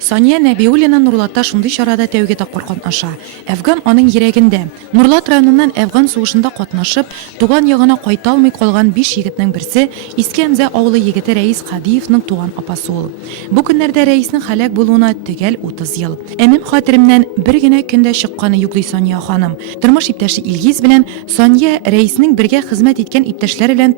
Сания Нәбиуллина Нурлатта шундый чарада тәүге тапкыр катнаша. Әфган аның йөрәгендә. Нурлат районыннан Әфган сугышында катнашып, туган ягына кайта алмый калган 5 егетнең берсе Иске Әмзә авылы егете Рәис Хадиевның туган апасы ул. Бу көннәрдә Рәиснең һәлак булуына төгәл 30 ел. Әнем хатırымнан бер генә көндә чыкканы юклый Сания ханым. Тормыш иптәше Илгиз белән Сания Рәиснең бергә хезмәт иткән иптәшләре белән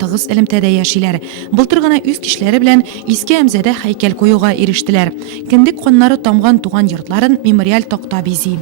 тыгыз элемтәдә яшиләр. Былтыр гына үз кишләре белән Иске Әмзәдә һәйкәл куюга ирештеләр. Кендек каннары тамган туган йортларын мемориаль такта бизи.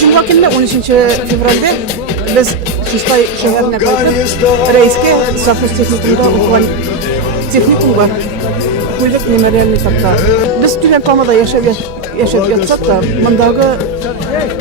Cuma günü 13 fevralda biz Şuştay şehirine kayıp Reis'ke Safos Teknikum'da okuyan teknikum var. Koyduk memorialini takta. Biz tüven kamada yaşayıp yatsak da bundağı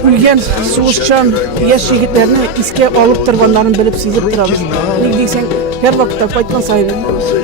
ülgen soğuşçan yaş yigitlerini iske alıp tırvanlarını bilip sizip durarız. Ne diysen her vakitte kayıtman sahibi.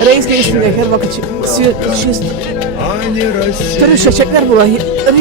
Reis'le isminde her vakit türlü çiçekler bula.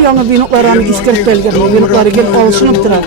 Yanı binoklarını iskerip belger. Binokları gel alışınıp durar.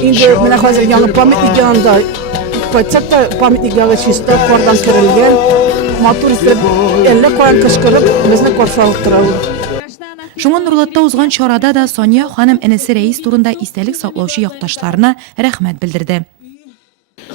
Şimdi mene hazır yanı pamitlik yanında kayıtsak da pamitlik yağı çizde kordan kırılgen. Матур итеп, әллә каян кычкырып, безне каршылап тора. Шуңа Нурлатта узган чарада да Соня ханым энесе Рәис турында истәлек саклаучы якташларына рәхмәт белдерде.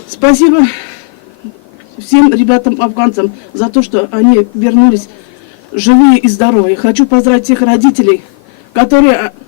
Спасибо всем ребятам афганцам за то, что они вернулись живые и здоровые. Хочу поздравить всех родителей,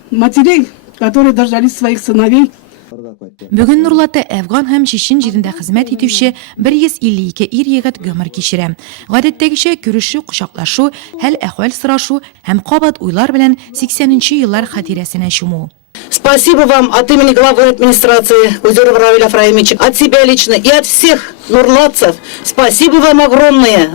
матерей, которые дождались своих сыновей. Бүген Нурлатта Әфган һәм Чечен җирендә хезмәт итүче 152 ир-егет гомер кичерә. Гадәттәгечә күрешү, кочаклашу, хәл-әхвал сорашу һәм кабат уйлар белән 80нче еллар хатирәсенә чуму. Спасибо вам от имени главы администрации Узерова Равиля Фраимовича, от себя лично и от всех нурлатцев. Спасибо вам огромное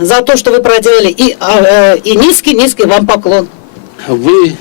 за то, что вы проделали. И низкий вам поклон. Вы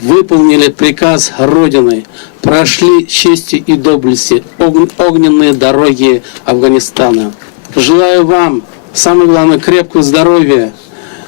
выполнили приказ Родины, прошли честью и доблестью огненные дороги Афганистана. Желаю вам, самое главное, крепкого здоровья,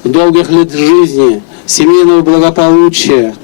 долгих лет жизни, семейного благополучия,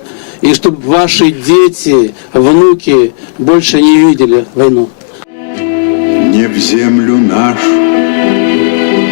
и чтобы ваши дети, внуки больше не видели войну. Не в землю нашу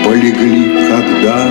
полегли когда-то,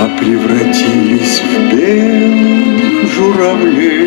а превратились в белых журавлей.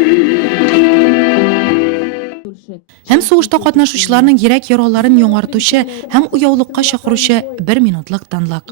Һәм сугышта катнашучыларның йөрәк яраларын яңартучы һәм уяулыкка чакыручы 1 минутлык танлык.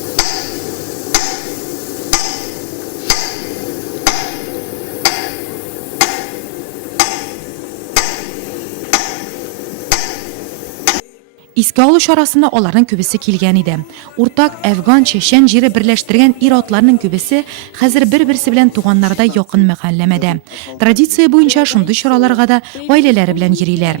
Иске алу чарасына аларның күбесе килгән иде. Уртак Әфган, Чечен җире берләштергән ир-атларның күбесе хәзер бер-берсе белән туганнарда якын мәхәлләмәдә. Традиция буенча шундый чараларга да гаиләләре белән йөриләр.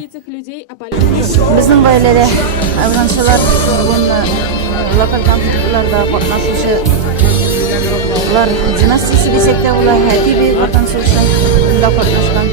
Безнең гаиләдә афганчылар локаль конфликтларда катнашучы улар династиясе дисәк тә улар хәтиби ватан сугышында катнашкан.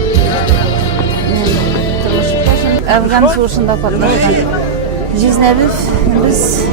Афган сугышында катнашкан. Жизнәбез,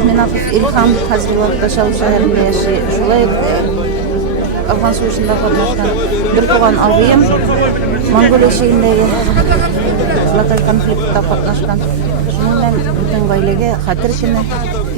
мен Илхам хәзерләр Шалу шәһәрендә яши. Шулай Афган сугышында катнашкан. Бер туган абыем Монголия шәһәрендәге локаль конфликтта катнашкан. Шуның бүтән гаиләгә хәтер көне,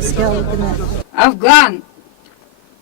искә алу көне. Афган,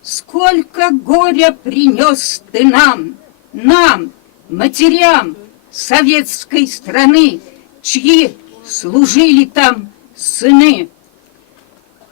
сколько горя принес ты нам, матерям советской страны, чьи служили там сыны.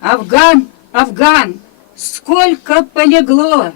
Афган, сколько полегло,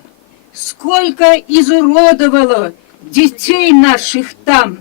сколько изуродовало детей наших там,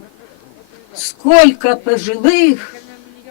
сколько пожилых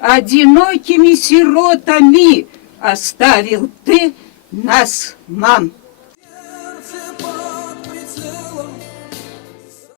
одинокими сиротами оставил ты нас, мам.